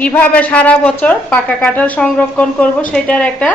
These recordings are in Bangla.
কিভাবে সারা বছর পাকা কাঁঠাল সংরক্ষণ করব সেটার একটা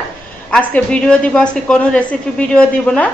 আজকে ভিডিও দিব। আজকে কোনো রেসিপি ভিডিও দিব না।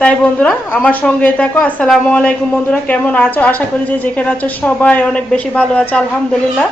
তাই বন্ধুরা আমার সঙ্গে থাকো। আসসালামু আলাইকুম বন্ধুরা, কেমন আছো? আশা করি যে যেখানে আছো সবাই অনেক বেশি ভালো আছে। আলহামদুলিল্লাহ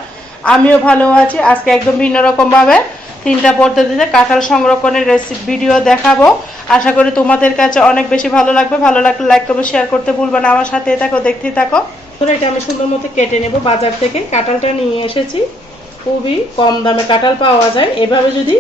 আমিও ভালো আছি। আজকে একদম ভিন্ন রকমভাবে 3টা পদ্ধতিতে কাঁঠাল সংরক্ষণের রেসিপি ভিডিও দেখাবো। আশা করি তোমাদের কাছে অনেক বেশি ভালো লাগবে। ভালো লাগলে লাইক করবে, শেয়ার করতে ভুলবে না। আমার সাথে থাকো, দেখতেই থাকো। এটা আমি সুন্দর মতো কেটে নেব। বাজার থেকে কাঁঠালটা নিয়ে এসেছি। খুবই কম দামে কাঁঠাল পাওয়া যায়। এভাবে যদি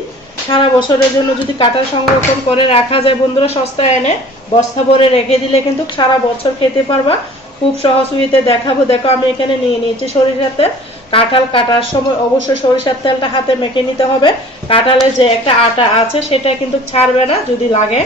সারা বছরের জন্য যদি কাঁঠাল সংরক্ষণ করে রাখা যায় বন্ধুরা, সস্তায় এনে বস্তা ভরে রেখে দিলে কিন্তু সারা বছর খেতে পারবা। খুব সহজ উইতে দেখাবো। দেখো আমি এখানে নিয়ে নিয়েছি সরিষার তেল। কাঁঠাল কাটার সময় অবশ্যই সরিষার তেলটা হাতে মেখে নিতে হবে। কাঁঠালের যে একটা আটা আছে সেটা কিন্তু ছাড়বে না যদি লাগে।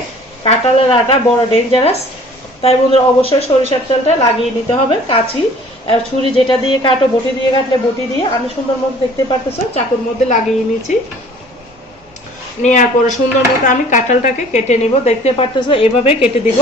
কাঁঠালের আটা বড় ডেঞ্জারাস। তাই বন্ধুরা অবশ্যই সরিষার তেলটা লাগিয়ে নিতে হবে। কাঁচি ছুরি যেটা দিয়ে কাটো, বটি দিয়ে কাটলে বটি দিয়ে, আমি সুন্দর মতো দেখতে পারতেছো চাকুর মধ্যে লাগিয়ে নিয়েছি। নেওয়ার পরে সুন্দর মতো আমি কাঁঠালটাকে কেটে নিব। দেখতে পারতেছো এভাবে কেটে দিব।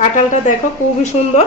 কাঁঠালটা দেখো খুবই সুন্দর,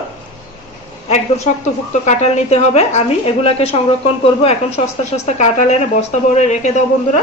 একদম শক্তপোক্ত কাঁঠাল নিতে হবে। আমি এগুলাকে সংরক্ষণ করব। এখন সস্তা সস্তা কাঁঠাল এনে বস্তা ভরে রেখে দাও বন্ধুরা।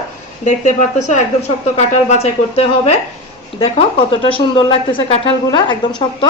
দেখতে পারতেছো একদম শক্ত কাঁঠাল বাছাই করতে হবে। দেখো কতটা সুন্দর লাগতেছে কাঁঠালগুলা, একদম শক্ত।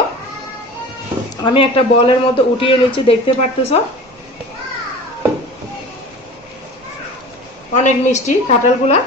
আমি একটা বলের মধ্যে উঠিয়ে নিচ্ছি। দেখতে পারতেছো অনেক মিষ্টি কাঁঠালগুলা।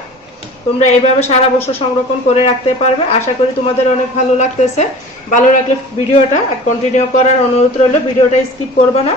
তোমরা এইভাবে সারা বছর সংরক্ষণ করে রাখতে পারবে। আশা করি তোমাদের অনেক ভালো লাগতেছে। ভালো লাগলে ভিডিওটা কন্টিনিউ করার অনুরোধ রইল। ভিডিওটা স্কিপ করবে না।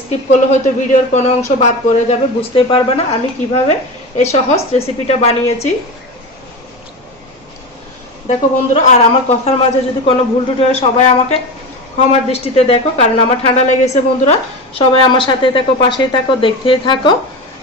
স্কিপ করলে হয়তো ভিডিওর কোনো অংশ বাদ পড়ে যাবে, বুঝতে পারবে না আমি কিভাবে এই সহজ রেসিপিটা বানিয়েছি। দেখো বন্ধুরা, আর আমার কথার মাঝে যদি কোনো ভুল টুটি হয় সবাই আমাকে ক্ষমার দৃষ্টিতে দেখো, কারণ আমার ঠান্ডা লেগেছে বন্ধুরা। সবাই আমার সাথে থাকো, পাশেই থাকো, দেখতেই থাকো।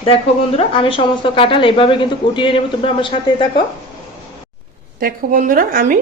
দেখো বন্ধুরা আমি সমস্ত কাঁঠাল এভাবে কিন্তু কুটিয়ে নেব। তোমরা আমার সাথেই থাকো। দেখো বন্ধুরা আমি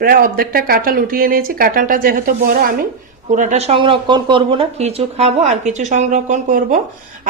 প্রায় অর্ধেকটা কাঁঠাল উঠিয়ে নিয়েছি। কাঁঠালটা যেহেতু বড়, আমি পুরোটা সংরক্ষণ করব না, কিছু খাবো আর কিছু সংরক্ষণ করব।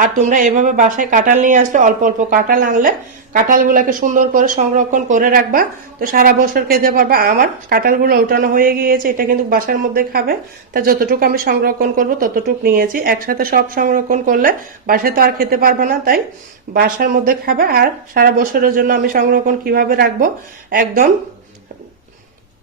আর তোমরা এভাবে বাসায় কাঁঠাল নিয়ে আসলে অল্প অল্প কাঁঠাল আনলে কাঁঠালগুলোকে সুন্দর করে সংরক্ষণ করে রাখবা, তো সারা বছর খেতে পারবা। আমার কাঁঠালগুলো উঠানো হয়ে গিয়েছে, এটা কিন্তু বাসার মধ্যে খাবে। তা যতটুকু আমি সংরক্ষণ করব ততটুকু নিয়েছি। একসাথে সব সংরক্ষণ করলে বাসায় তো আর খেতে পারবে না, তাই বাসার মধ্যে খাবে। আর সারা বছরের জন্য আমি সংরক্ষণ কিভাবে রাখবো, একদম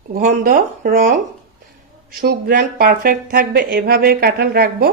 গন্ধ, রং, সুঘ্রাণ পারফেক্ট থাকবে এভাবে কাঁঠাল রাখবো।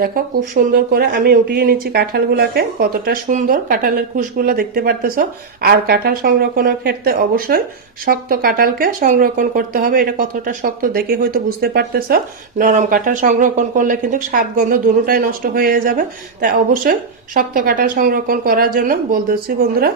দেখো খুব সুন্দর করে আমি উঠিয়ে নিচ্ছি কাঁঠালগুলোকে। কতটা সুন্দর কাঁঠালের খুশগুলো দেখতে পারতেছো। আর কাঁঠাল সংরক্ষণের ক্ষেত্রে অবশ্যই শক্ত কাঁঠালকে সংরক্ষণ করতে হবে। এটা কতটা শক্ত দেখে হয়তো বুঝতে পারতেছো। নরম কাঁঠাল সংরক্ষণ করলে কিন্তু স্বাদ গন্ধ দুটোটাই নষ্ট হয়ে যাবে। তাই অবশ্যই শক্ত কাঁঠাল সংরক্ষণ করার জন্য বলতেছি বন্ধুরা।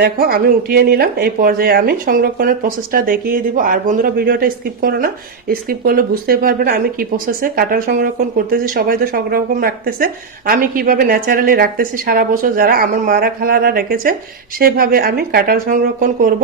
দেখো আমি উঠিয়ে নিলাম। এই পর্যায়ে আমি সংরক্ষণের প্রসেসটা দেখিয়ে দিব। আর বন্ধুরা ভিডিওটা স্কিপ করো না, স্কিপ করলে বুঝতে পারবে না আমি কি প্রসেসে কাঁঠাল সংরক্ষণ করতেছি। সবাই তো সব রকম রাখতেছে, আমি কিভাবে ন্যাচারালি রাখতেছি সারা বছর যারা আমার মারা খালারা রেখেছে সেভাবে আমি কাঁঠাল সংরক্ষণ করব।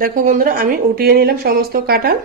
দেখো বন্ধুরা আমি উঠিয়ে নিলাম সমস্ত কাঁঠাল।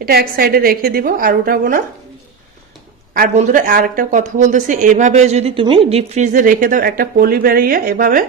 এটা এক সাইডে রেখে দিব, আর উঠাবো না। আর বন্ধুরা আর একটা কথা বলতেছি, এভাবে যদি তুমি ডিপ ফ্রিজে রেখে দাও একটা পলি বেরিয়ে, এভাবে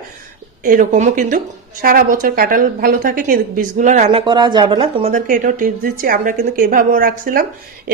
এরকমও কিন্তু সারা বছর কাঁঠাল ভালো থাকে, কিন্তু বীজগুলো রান্না করা যাবে না। তোমাদেরকে এটাও টিপস দিচ্ছি। আমরা কিন্তু এভাবেও রাখছিলাম।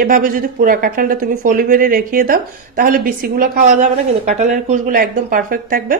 এভাবে যদি পুরা কাঁঠালটা তুমি ফলি বেরিয়ে রেখিয়ে দাও তাহলে বিচিগুলো খাওয়া যাবে না, কিন্তু কাঁঠালের কুশগুলো একদম পারফেক্ট থাকবে।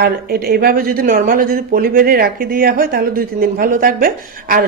আর এইভাবে যদি নর্মালে যদি পলি বেরিয়ে রাখি দেওয়া হয় তাহলে 2-3 দিন ভালো থাকবে। আর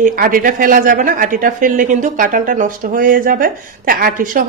এই আটিটা ফেলা যাবে না, আটিটা ফেললে কিন্তু কাঁঠালটা নষ্ট হয়ে যাবে। তাই আটি সহ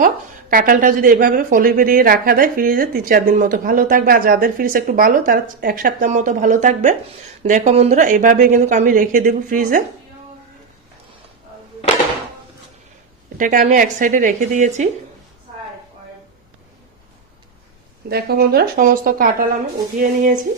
কাঁঠালটা যদি এভাবে ফলি বেরিয়ে রাখা দেয় ফ্রিজে 3-4 দিন মতো ভালো থাকবে। আর যাদের ফ্রিজ একটু ভালো তারা 1 সপ্তাহ মতো ভালো থাকবে। দেখো বন্ধুরা এভাবে কিন্তু আমি রেখে দেব ফ্রিজে। এটাকে আমি এক সাইডে রেখে দিয়েছি। দেখো বন্ধুরা সমস্ত কাঁঠাল আমি উঠিয়ে নিয়েছি।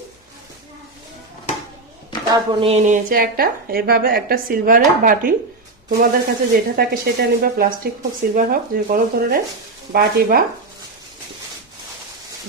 তারপর নিয়ে নিয়েছি এভাবে একটা সিলভারের বাটি। তোমাদের কাছে যেটা থাকে সেটা নিবা, প্লাস্টিক হোক সিলভার হোক, যে কোনো ধরনের বাটি বা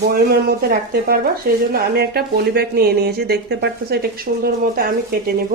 বয়মের মধ্যে রাখতে পারবা। সেই জন্য আমি একটা পলি ব্যাগ নিয়ে নিয়েছি। দেখতে পারতেছো এটাকে সুন্দর মতো আমি কেটে নেব।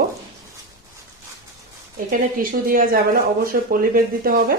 এখানে টিস্যু দেওয়া যাবে না, অবশ্যই পলি ব্যাগ দিতে হবে,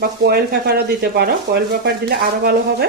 বা ফয়েল পেপারও দিতে পারো। ফয়েল পেপার দিলে আরো ভালো হবে।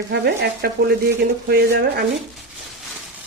এভাবে একটা পলি দিয়ে কিন্তু হয়ে যাবে। আমি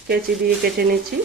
কেচি দিয়ে কেটে নিচ্ছি।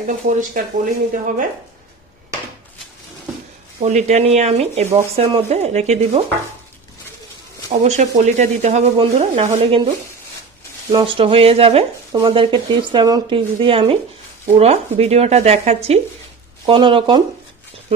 একদম পরিষ্কার পলি নিতে হবে। পলিটা নিয়ে আমি এই বক্সের মধ্যে রেখে দিব। অবশ্যই পলিটা দিতে হবে বন্ধুরা, না হলে কিন্তু নষ্ট হয়ে যাবে। তোমাদেরকে টিপস এবং ট্রিক্স দিয়ে আমি পুরো ভিডিওটা দেখাচ্ছি, কোনো রকম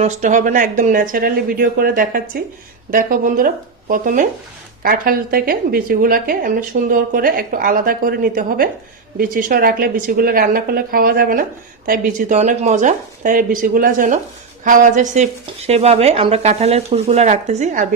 নষ্ট হবে না, একদম ন্যাচারালি ভিডিও করে দেখাচ্ছি। দেখো বন্ধুরা, প্রথমে কাঁঠাল থেকে বিচিগুলাকে এমনি সুন্দর করে একটু আলাদা করে নিতে হবে। বিচি সহ রাখলে বিচিগুলো রান্না করলে খাওয়া যাবে না, তাই বিচি তো অনেক মজা, তাই বিচিগুলা যেন খাওয়া যায় সেভাবে আমরা কাঁঠালের ফুলগুলো রাখতেছি। আর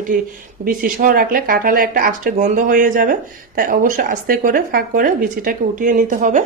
বিচি সহ রাখলে কাঁঠালে একটা আস্তে গন্ধ হয়ে যাবে, তাই অবশ্যই আস্তে করে ফাঁক করে বিচিটাকে উঠিয়ে নিতে হবে।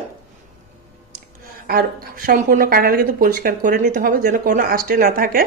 আর সম্পূর্ণ কাঁঠাল কিন্তু পরিষ্কার করে নিতে হবে, যেন কোনো আষ্টে না থাকে।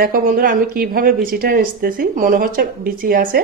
দেখো বন্ধুরা, আমি কিভাবে বিচিটা নিতেছি, মনে হচ্ছে বিচি আছে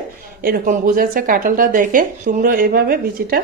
এরকম বোঝাচ্ছে কাঁঠালটা দেখে। তোমরা এভাবে বিচিটা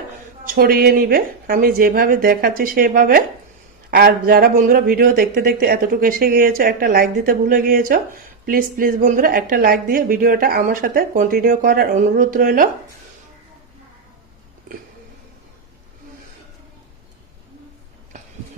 ছড়িয়ে নিবে, আমি যেভাবে দেখাচ্ছি সেভাবে। আর যারা বন্ধুরা ভিডিও দেখতে দেখতে এতটুকু এসে গিয়েছো, একটা লাইক দিতে ভুলে গিয়েছো, প্লিজ প্লিজ বন্ধুরা একটা লাইক দিয়ে ভিডিওটা আমার সাথে কন্টিনিউ করার অনুরোধ রইল।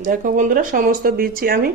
দেখো বন্ধুরা, সমস্ত বিচি আমি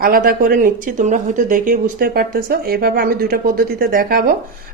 আলাদা করে নিচ্ছি, তোমরা হয়তো দেখেই বুঝতে পারতেছো। এইভাবে আমি দুইটা পদ্ধতিতে দেখাবো,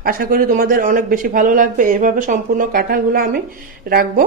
আশা করি তোমাদের অনেক বেশি ভালো লাগবে। এইভাবে সম্পূর্ণ কাঁঠালগুলো আমি রাখবো।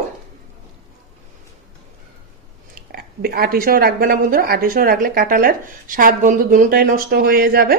আটি সহ রাখবে না বন্ধুরা, আটি সহ রাখলে কাঁঠালের স্বাদ গন্ধ দুটোটাই নষ্ট হয়ে যাবে।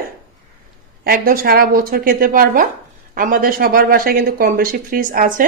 একদম সারা বছর খেতে পারবা। আমাদের সবার বাসায় কিন্তু কম বেশি ফ্রিজ আছে,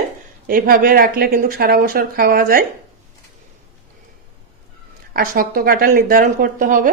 এইভাবে রাখলে কিন্তু সারা বছর খাওয়া যায়। আর শক্ত কাঁঠাল নির্ধারণ করতে হবে।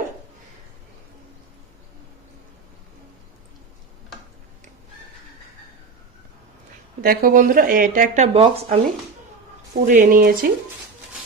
দেখো বন্ধুরা, এটা একটা বক্স আমি পুড়িয়ে নিয়েছি,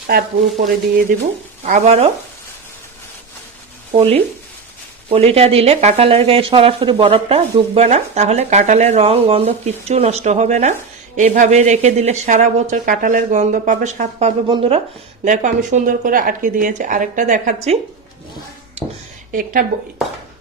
তারপর উপরে দিয়ে দিব আবারও পলিটা দিলে কাঁঠালের গায়ে সরাসরি বরফটা ঢুকবে না, তাহলে কাঁঠালের রং গন্ধ কিচ্ছু নষ্ট হবে না। এইভাবে রেখে দিলে সারা বছর কাঁঠালের গন্ধ পাবে, স্বাদ পাবে বন্ধুরা। দেখো আমি সুন্দর করে আটকে দিয়েছি। আরেকটা দেখাচ্ছি। একটা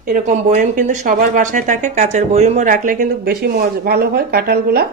এরকম বয়ম কিন্তু সবার বাসায় থাকে, কাঁচের বয়মও রাখলে কিন্তু বেশি ভালো হয় কাঁঠালগুলা।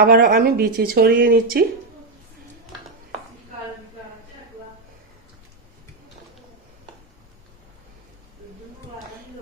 আবারও আমি বিচি ছড়িয়ে নিচ্ছি।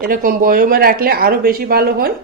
এরকম বয়মে রাখলে আরো বেশি ভালো হয়।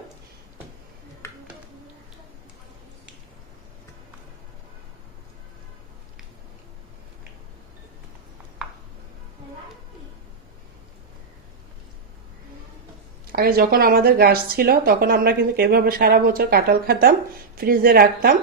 আগে যখন আমাদের গাছ ছিল তখন আমরা কিন্তু এভাবে সারা বছর কাঁঠাল খেতাম, ফ্রিজে রাখতাম,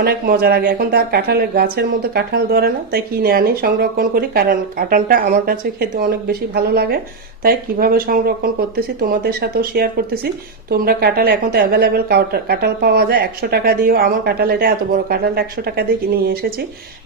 অনেক মজা লাগে। এখন তার কাঁঠালের গাছের মধ্যে কাঁঠাল ধরে না, তাই কিনে আনি সংরক্ষণ করি, কারণ কাঁঠালটা আমার কাছে খেতে অনেক বেশি ভালো লাগে। তাই কিভাবে সংরক্ষণ করতেছি তোমাদের সাথেও শেয়ার করতেছি। তোমরা কাঁঠাল এখন তো অ্যাভেলেবেল কাঁঠাল পাওয়া যায় 100 টাকা দিয়েও। আমার কাঁঠাল এটা এত বড় কাঁঠালটা 100 টাকা দিয়ে কিনে এসেছি।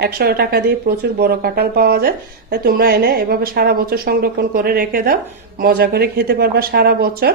100 টাকা দিয়ে প্রচুর বড় কাঁঠাল পাওয়া যায়। তাই তোমরা এনে এভাবে সারা বছর সংরক্ষণ করে রেখে দাও, মজা করে খেতে পারবা সারা বছর,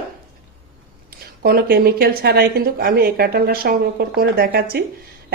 কোনো কেমিক্যাল ছাড়াই কিন্তু আমি এই কাঁঠালটা সংরক্ষণ করে দেখাচ্ছি।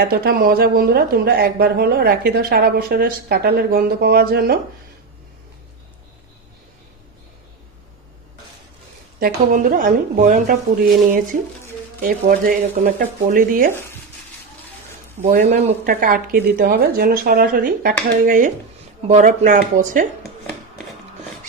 এতটা মজা বন্ধুরা, তোমরা একবার হলো রাখি দাও সারা বছরের কাঁঠালের গন্ধ পাওয়ার জন্য। দেখো বন্ধুরা, আমি বয়মটা পুড়িয়ে নিয়েছি। এই পর্যায়ে এরকম একটা পলি দিয়ে বয়মের মুখটাকে আটকে দিতে হবে, যেন সরাসরি কাঁঠালের গায়ে বরফ না পৌঁছে,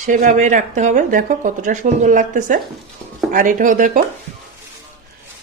সেভাবেই রাখতে হবে। দেখো কতটা সুন্দর লাগতেছে। আর এটাও দেখো,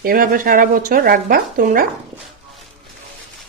এভাবে সারা বছর রাখবা তোমরা,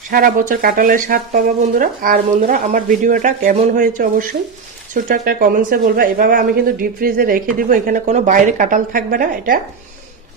সারা বছর কাঁঠালের স্বাদ পাবা বন্ধুরা। আর বন্ধুরা, আমার ভিডিওটা কেমন হয়েছে অবশ্যই ছোট্ট একটা কমেন্টসে বলবা। এভাবে আমি কিন্তু ডিপ ফ্রিজে রেখে দিব, এখানে কোনো বাইরে কাঁঠাল থাকবে না। এটা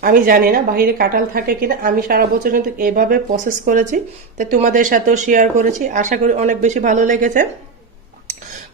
আমি জানি না বাইরে কাঁঠাল থাকে কিনা, আমি সারা বছর কিন্তু এইভাবে প্রসেস করেছি, তাই তোমাদের সাথেও শেয়ার করেছি। আশা করি অনেক বেশি ভালো লেগেছে।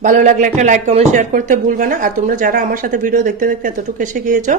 ভালো লাগলে একটা লাইক কমেন্ট শেয়ার করতে ভুলবে না। আর তোমরা যারা আমার সাথে ভিডিও দেখতে দেখতে এতটুকু এসে গিয়েছো,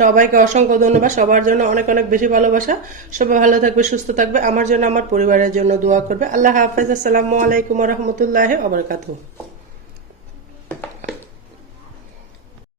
সবাইকে অসংখ্য ধন্যবাদ। সবার জন্য অনেক অনেক বেশি ভালোবাসা। সবাই ভালো থাকবে, সুস্থ থাকবে, আমার জন্য আমার পরিবারের জন্য দোয়া করবে। আল্লাহ হাফেজ। আসসালামু আলাইকুম ওয়া রাহমাতুল্লাহি ওয়া বারাকাতুহু।